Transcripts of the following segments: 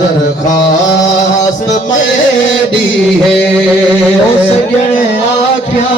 दरखास्त मेरी है। ओ सजण आख्या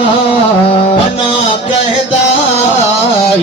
पना कहदा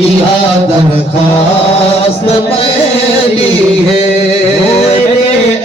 इहा दरखास्त मेरी है।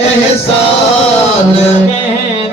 एहसान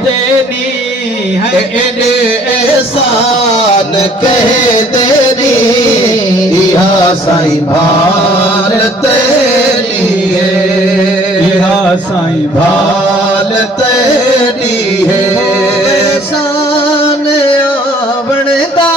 देनी है एने एहसान कह देनी इहा साईं भाल तेरी है। इहा साईं भाल तेरी है। एहसान आवणदा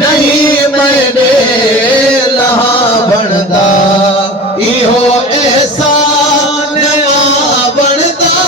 नहीं मैंने लहा बनदा इहो एहसान बनदा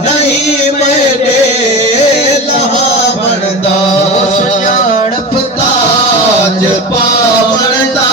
नहीं मैंने लहा बनदा। सुञाणप ताज पावनदा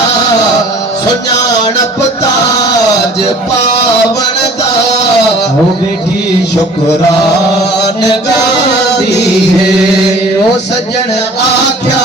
सुञाणप ताज पावनदा हो बेटी शुक्रान गादी है। ओ सजण आख्या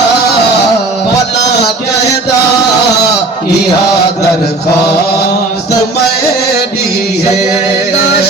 पना कहदा इहा दरखास्त मेरी है।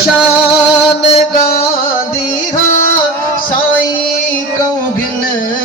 शान गांधी हाँ साईं कौगिन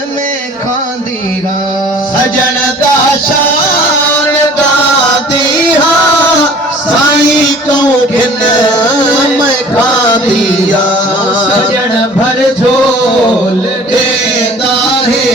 में खांदी हाँ सजन दा शान गादी हाँ साईं कौगिन में खादिया। सजण भर झोल देदा है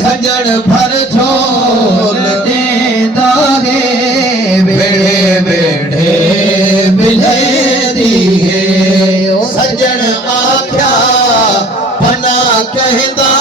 सजन भर झोल देदा है बेड़े बेड़े बिलेरी है। सजन आख्या पना कहदा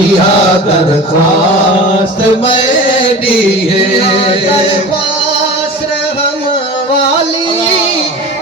इहा दरखास्त मेरी है। दरख्वास्त रहम वाली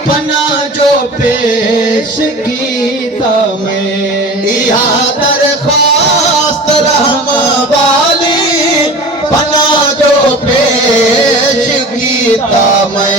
पना जो पेश कीता मैं इहा दरखास्त रहम वाली पना जो पेश कीता मैं।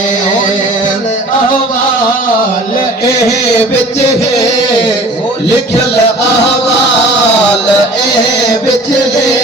अहवाल एह विच है लिखल अहवाल एह विच है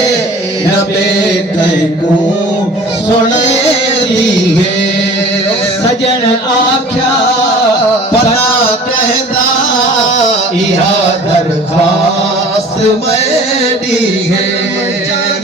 नबे तैकू सुने दी है। सजण आख्या पना कहदा इहा दरखास्त मेरी है।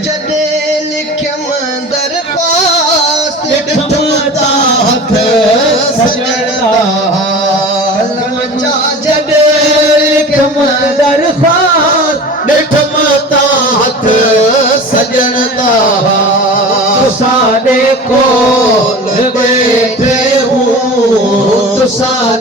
जॾे लिखियम दरख्वास्त ॾिठमता हथ सजण दा जॾे लिखियम दरख्वास्त ॾिठमता हथ सजण दा तुसां कोल बैठे हूँ तुसां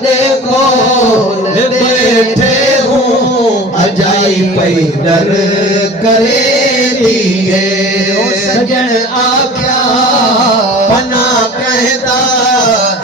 कोल बैठे हूँ अजाई पई डर करे दी है। सजण आख्या पना कहदा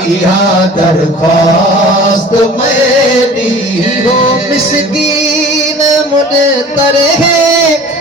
इहा दरखास्त मेरी है। वो मिसकीन मुनतर है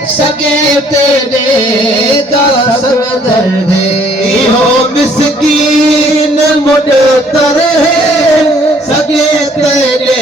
सगे तेरे दा सगदर है इहो मिसकीन मुनतर है सगे तेरे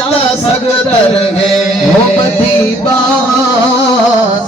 दा सगदर है। वो बधी बाह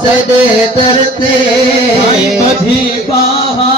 तेरे दर ते बधी बाहा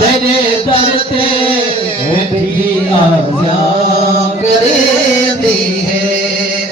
तेरे दर ते भी आजा करेंदी है।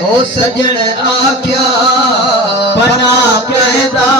ओ सजण आख्या पना कहदा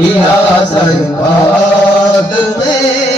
इहा साईं बाद में